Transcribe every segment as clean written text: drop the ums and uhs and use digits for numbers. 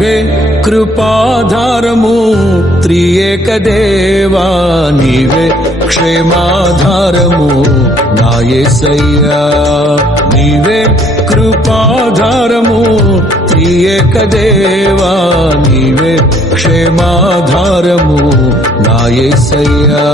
నీవే కృపాధారము త్రియేక దేవా, నీవే క్షేమాధారము నా యేసయ్యా. నీవే కృపాధారము త్రియేక దేవా, నీవే క్షేమాధారము నా యేసయ్యా.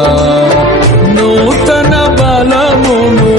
నూతన బలమును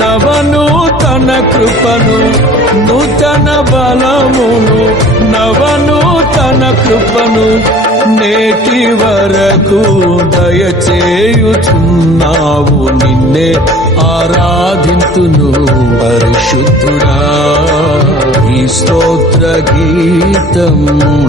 నవనూతన కృపను, నూతన బలమును నవనూతన కృపను నేటి వరకు దయచేయుచున్నావు. నిన్నే ఆరాధింతును పరిశుద్ధుడా. ఈ స్తోత్ర గీతం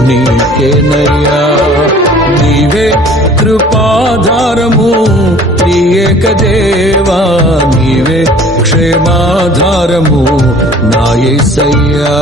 నీకేనయ్యా. నీవే కృపాధారము త్రియేక దేవా, నీవే క్షేమాధారము నా యేసయ్యా.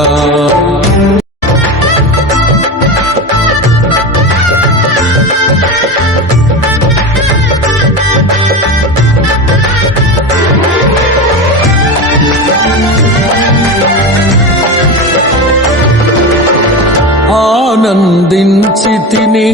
ఆనందించితిని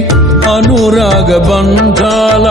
అనురాగ బంధాల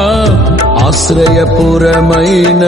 ఆశ్రయపురమైన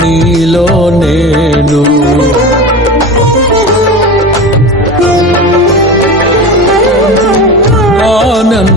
నీలో నేను.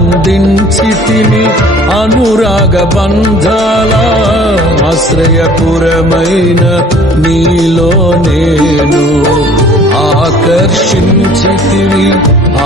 ఆనందించితిని అనురాగ బంధాల ఆశ్రయపురమైన నీలో నేను. ఆకర్షించితివి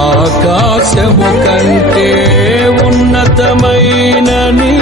ఆకాశము కంటే ఉన్నతమైన నీ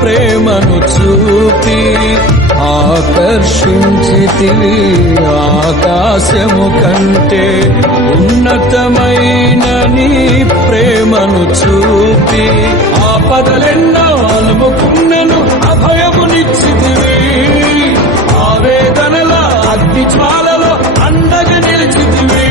ప్రేమను చూపి. ఆకర్షించితివి ఆకాశము కంటే ఉన్నతమైన నీ ప్రేమను చూపి. ఆపదలెన్నో అలుముకున్నను అభయమునిచ్చితివి. ఆవేదనల అగ్ని జ్వాలలో అండగా నిలిచితివి.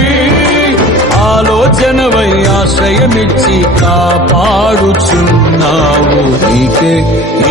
ఆలోచనవై ఆశ్రయమిచ్చి కాపాడుచున్నావు. నీకే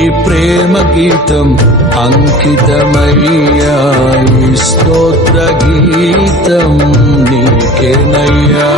ఈ ప్రేమ గీతం అంకితమయ్యా. ఈ స్తోత్ర గీతం నీకేనయ్యా.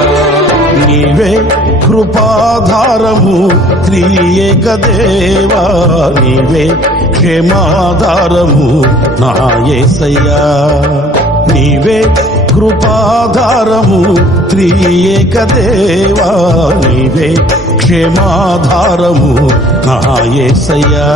నీవే కృపాధారము త్రియేక దేవా, నీవే క్షేమాధారము నా యేసయ్యా. నీవే కృపాధారము త్రియేక దేవా, నీవే క్షేమాధారము నా యేసయ్యా.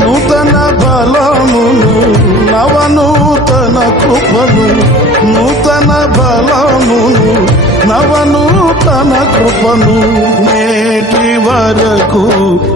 నూతన బలమును నవనూతన కృపను, నూతన బలమును నవనూతన కృపను నేటి వరకు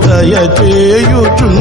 దయచేయుచున్నావు.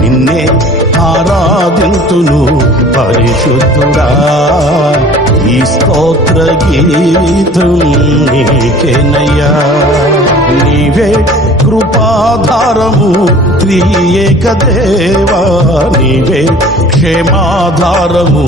నిన్నే ఆరాధింతును పరిశుద్ధుడా. ఈ స్తోత్ర గీతం నీకేనయ్యా. నీవే కృపాధారము త్రియేక దేవా, నీవే క్షేమాధారము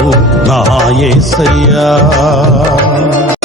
నా యేసయ్యా.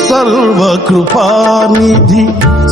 సర్వకృపానిధి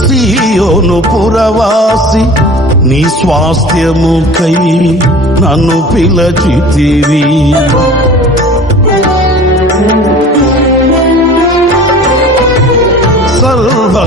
సీయోను పురవాసి, నీ స్వాస్థ్యముకై నన్ను పిలచితివి.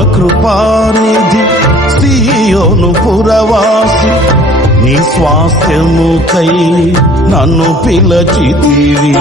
సర్వకృపానిధి సీయోను పురవాసి, నీ స్వాస్థ్యముకై నన్ను పిలచితివి.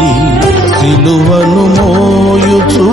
సిలువను మోయుచు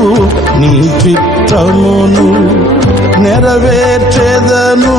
నీ చిత్తమును నెరవేర్చెదను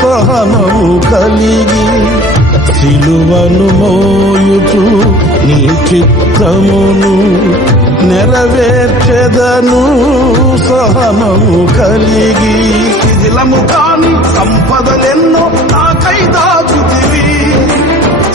సహనము కలిగి. సిలువను మోయుచు నీ చిత్తమును నెరవేర్చెదను సహనము కలిగి. శిథిలము కాని సంపదలెన్నో నాకై దాచితివి.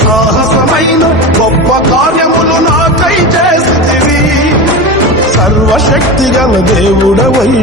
సాహసమైన గొప్ప కార్యములు నాకై చేసితివి. సర్వశక్తి గల దేవుడవై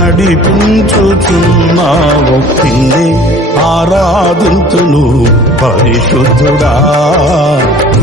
నడిపించుచున్నావు. నిన్నే ఆరాధింతును పరిశుద్ధుడా.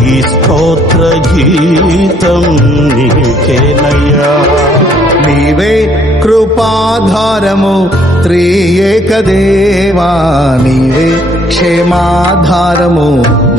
ఈ స్తోత్ర గీతం నీకేనయ్యా. నీవే కృపాధారము త్రియేక దేవా, నీవే క్షేమాధారము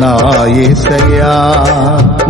నా యేసయ్యా.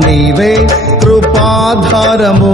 నీవే కృపాధారము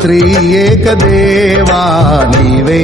త్రియేక దేవా, నీవే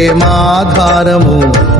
క్షేమాధారము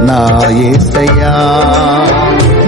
నా యేసయ్యా.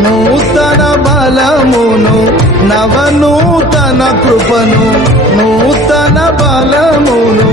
నూతన బలమును నవనూతన కృపను, నూతన బలమును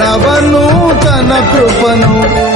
నవనూతన కృపను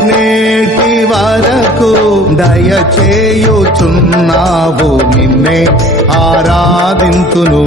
నేటి వరకు దయచేయుచున్నావు. నిన్నే ఆరాధింతును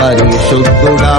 పరిశుద్ధుడా.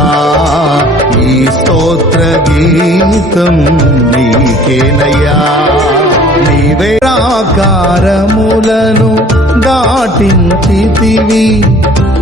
ఈ స్తోత్ర గీతం నీకేనయ్యా. నీవే ప్రాకారములను దాటించితివి,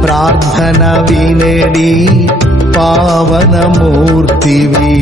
ప్రార్థన వినేడి పావనమూర్తివి.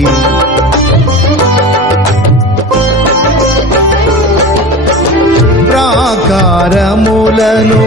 ప్రాకారములను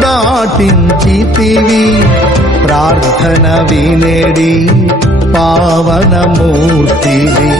దాటించితివి, ప్రార్థన వినేడి పావనమూర్తివి.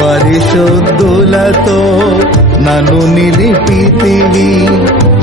పరిశుద్ధులతో నన్ను నిలిపితివి,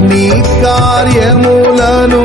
నీ కార్యములను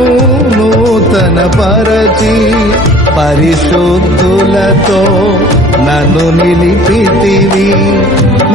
నూతన పరచి. పరిశుద్ధులతో నన్ను నిలిపితివి,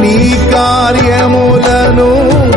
నీ కార్యములను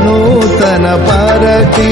నూతన పరచి.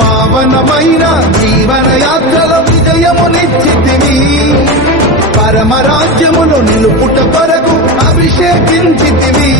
పావనమైన జీవన యాత్రల విజయమునిచ్చితివి, పరమరాజ్యమును నిలుపుట కొరకు అభిషేకించితివి.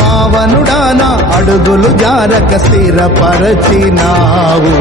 పావనుడాన అడుగులు జారక స్థిరపరచినావు.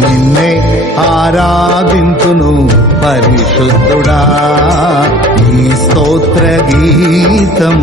నిన్నే ఆరాధింతును పరిశుద్ధుడా. ఈ స్తోత్ర గీతం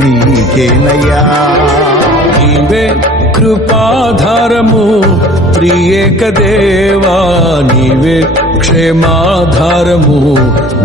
నీకేనయ్యా. నీవే కృపాధారము త్రియేక దేవా, నీవే క్షేమాధారము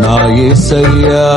నా యేసయ్యా.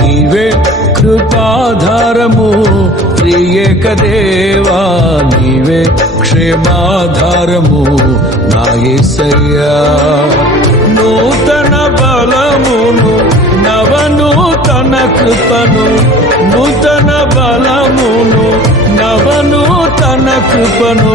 నీవే కృపాధారము త్రియేక దేవా, నీవే క్షేమాధారము నా యేసయ్యా. నూతన బలమును నవనూతన కృపను, నూతన బలమును నవనూతన కృపను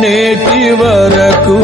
నేటి వరకు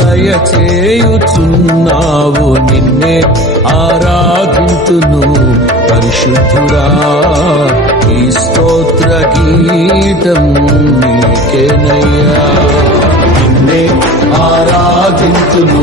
దయచేయుచున్నావు. నిన్నే ఆరాధింతును పరిశుద్ధుడా. ఈ స్తోత్ర గీతం నీకేనయ్యా. నిన్నే ఆరాధింతును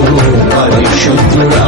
పరిశుద్ధుడా.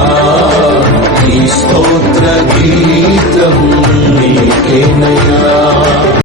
ఈ స్తోత్ర గీతం నీకేనయ్యా.